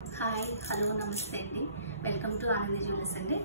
Hi hello నమస్తే అండి. Welcome to Anandi jewellers అండి.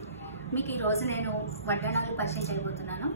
మీకు ఈరోజు నేను వడ్డాణాలు పరిచయం చేయబోతున్నాను.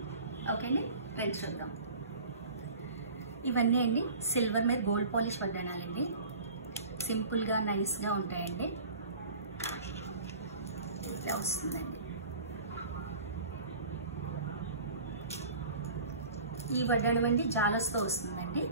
ఓకే అండి, రండి చూద్దాం. ఇవన్నీ అండి సిల్వర్ మీద గోల్డ్ పాలిష్ వడ్డాణాలండి. సింపుల్గా నైస్గా ఉంటాయండి. ఇట్లా వస్తుందండి. ఈ వడ్డాణం అండి జాలస్తో వస్తుందండి.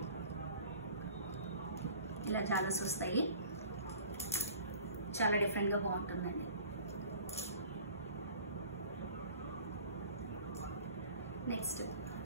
ఇలా జాలస్ వస్తాయి. చాలా డిఫరెంట్గా బాగుంటుందండి. నెక్స్ట్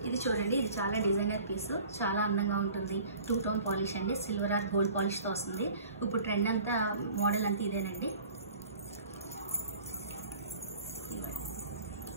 ఇది చూడండి, ఇది చాలా డిజైనర్ పీస్, చాలా అందంగా ఉంటుంది. 2 టోన్ పాలిష్ అండి, సిల్వర్ ఆర్ గోల్డ్ పాలిష్తో వస్తుంది. ఇప్పుడు ట్రెండ్ అంతా మోడల్ అంతా ఇదేనండి.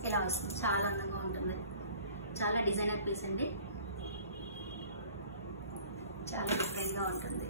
ఇలా వస్తుంది, చాలా అందంగా ఉంటుంది. చాలా డిజైనర్ పీస్ అండి, చాలా డిఫరెంట్గా ఉంటుంది.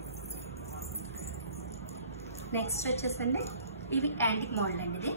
నెక్స్ట్ వచ్చేసండి ఇవి యాంటిక్ మోడల్ అండి.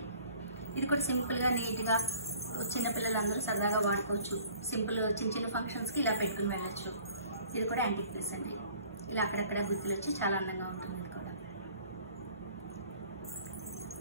ఇది కూడా సింపుల్గా నీట్గా చిన్నపిల్లలందరూ సరదాగా వాడుకోవచ్చు. సింపుల్ చిన్న చిన్న ఫంక్షన్స్కి ఇలా పెట్టుకుని వెళ్ళచ్చు. ఇది కూడా యాంటిక్ పీస్ అండి. ఇలా అక్కడక్కడ గుర్తులు వచ్చి చాలా అందంగా ఉంటుంది. ఇది కూడా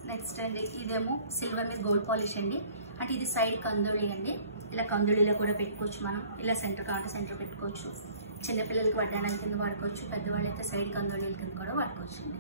నెక్స్ట్ అండి ఇదేమో సిల్వర్ మీద గోల్డ్ పాలిష్ అండి. అంటే ఇది సైడ్ కందుళి అండి. ఇలా కందుళిలో కూడా పెట్టుకోవచ్చు మనం. ఇలా సెంటర్ కాంట సెంటర్ పెట్టుకోవచ్చు. చిన్నపిల్లలకి వడ్డాణాల కింద వాడుకోవచ్చు. పెద్దవాళ్ళు అయితే సైడ్ కందుళిల కింద కూడా వాడుకోవచ్చు అండి.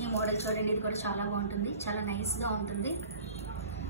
ఈ మోడల్ చూడండి, ఇది కూడా చాలా బాగుంటుంది, చాలా నైస్గా ఉంటుంది.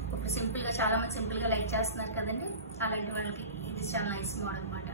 ఇప్పుడు సింపుల్గా చాలామంది సింపుల్గా లైక్ చేస్తున్నారు కదండి, అలాంటి వాళ్ళకి ఇది చాలా నైస్ మోడల్ అనమాట.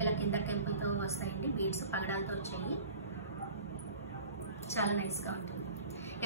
ఇలా కింద టెంపుల్తో వస్తాయండి, బీడ్స్ పగడాలతో వచ్చాయి. చాలా నైస్గా ఉంటుంది.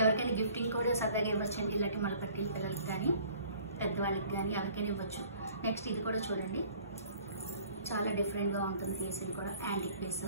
ఎవరికైనా గిఫ్టింగ్ కూడా సరదాగా ఇవ్వచ్చండి. ఇలాంటి మలపట్టి పిల్లలకి కానీ పెద్దవాళ్ళకి కానీ ఎవరికైనా ఇవ్వచ్చు. నెక్స్ట్ ఇది కూడా చూడండి, చాలా డిఫరెంట్గా ఉంటుంది. పీస్ ఇది కూడా యాంటిక్ పీస్.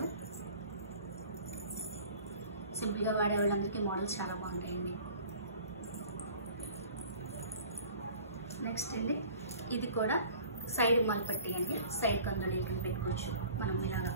సింపుల్గా వాడే వాళ్ళందరికీ మోడల్స్ చాలా బాగుంటాయండి. నెక్స్ట్ అండి ఇది కూడా సైడ్ మలపట్టి అండి. సైడ్ కందులు పెట్టుకోవచ్చు మనం. ఇలాగా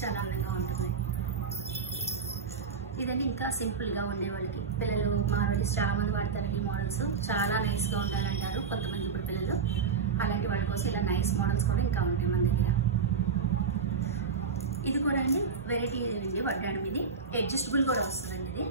చాలా అందంగా ఉంటుంది. ఇదండి ఇంకా సింపుల్గా ఉండే వాళ్ళకి, పిల్లలు మార్వెల్స్ చాలా మంది వాడతారండి. ఈ మోడల్స్ చాలా నైస్గా ఉండాలంటారు కొంతమంది ఇప్పుడు పిల్లలు. అలాంటి వాళ్ళ కోసం ఇలా నైస్ మోడల్స్ కూడా ఇంకా ఉంటాయి మన దగ్గర. ఇది కూడా అండి వెరైటీ అండి వడ్డాణం. ఇది అడ్జస్టబుల్ కూడా వస్తుందండి. ఇది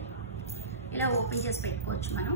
ఇలా ఓపెన్ చేసి పెట్టుకోవచ్చు మనం.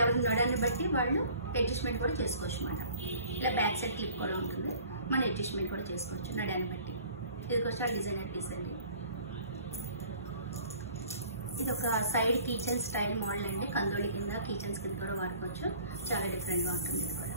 ఎవరి నడాన్ని బట్టి వాళ్ళు అడ్జస్ట్మెంట్ కూడా చేసుకోవచ్చు అన్నమాట. ఇలా బ్యాక్ సైడ్ క్లిప్ కూడా ఉంటుంది, మనం అడ్జస్ట్మెంట్ కూడా చేసుకోవచ్చు నడాన్ని బట్టి. ఇది కూడా చాలా డిజైనర్ పీస్ అండి. ఇది ఒక సైడ్ కిచెన్ స్టైల్ మోడల్ అండి. కందోళి కింద కిచెన్స్ కింద కూడా వాడుకోవచ్చు. చాలా డిఫరెంట్గా ఉంటుంది. ఇది కూడా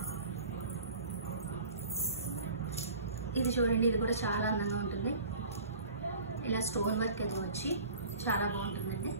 ఇది చూడండి, ఇది కూడా చాలా అందంగా ఉంటుంది. ఇలా స్టోన్ వర్క్ ఏదో వచ్చి చాలా బాగుంటుందండి.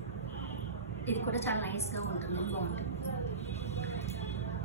ఇది కూడా చాలా నైస్గా ఉంటుంది, బాగుంటుంది.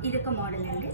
ఇది ఒక మోడల్ అండి,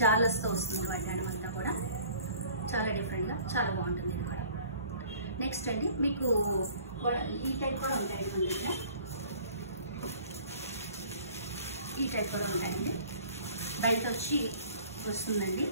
జాలస్తో వస్తుంది వడ్డాణం అంతా కూడా. చాలా డిఫరెంట్గా చాలా బాగుంటుంది ఇది కూడా. నెక్స్ట్ అండి మీకు ఈ టైప్ కూడా ఉంటాయండి మన దగ్గర. ఈ టైప్ కూడా ఉంటాయండి. బయట వచ్చి వస్తుందండి.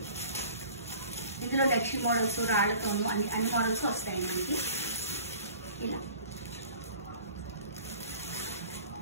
ఇందులో లక్షి మోడల్స్, రాళ్ళతోను అన్ని మోడల్స్ వస్తాయండి మనకి.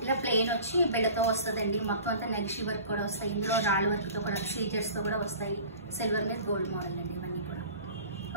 ఇలా ప్లెయిన్ వచ్చి బెల్లతో వస్తుందండి. మొత్తం అంతా నక్షి వర్క్ కూడా వస్తాయి. ఇందులో రాళ్ళ వర్క్తో కూడా సీజర్స్తో కూడా వస్తాయి. సిల్వర్ మీద గోల్డ్ మోడల్ అండి ఇవన్నీ కూడా.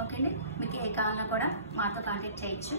ఓకే అండి, మీకు ఏ కావాలన్నా కూడా మాతో కాంటాక్ట్ చేయొచ్చు.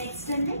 నెక్స్ట్ అండి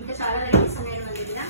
ఇంకా చాలా వెరైటీస్ ఉన్నాయి మన దగ్గర.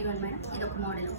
ఇవ్వండి మేడం, ఇది ఒక మోడల్.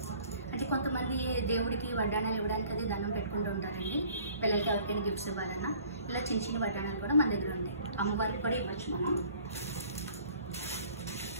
అంటే కొంతమంది దేవుడికి వడ్డాణాలు ఇవ్వడానికి అది దండం పెట్టుకుంటూ ఉంటారండి. పిల్లలకి ఎవరికైనా గిఫ్ట్స్ ఇవ్వాలన్నా ఇలా చిన్న చిన్న వడ్డాణాలు కూడా మన దగ్గర ఉన్నాయి. అమ్మవారికి కూడా ఇవ్వచ్చు మనం.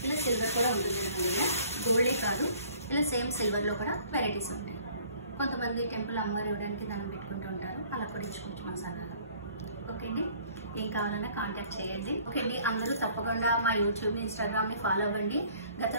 ఇలా సిల్వర్ కూడా ఉంటుంది మన దగ్గర, గోల్డే కాదు. ఇలా సేమ్ సిల్వర్లో కూడా వెరైటీస్ ఉంటాయి. కొంతమంది టెంపుల్ అమ్మవారు ఇవ్వడానికి దండం పెట్టుకుంటూ ఉంటారు, అలా కూడా ఇచ్చుకోవచ్చు మన సలహాలు. ఓకే అండి, ఏం కావాలన్నా కాంటాక్ట్ చేయండి. ఓకే అండి, అందరూ తప్పకుండా మా యూట్యూబ్ని, ఇన్స్టాగ్రామ్ని ఫాలో అవ్వండి. గత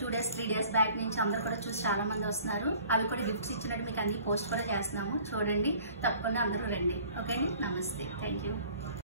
2 డేస్ 3 డేస్ బ్యాక్ నుంచి అందరూ కూడా చూసి చాలా మంది వస్తున్నారు. అవి కూడా గిఫ్ట్స్ ఇచ్చినట్టు మీకు అన్ని పోస్ట్ కూడా చేస్తున్నాము. చూడండి, తప్పకుండా అందరూ రండి. ఓకే అండి, నమస్తే, థ్యాంక్ యూ.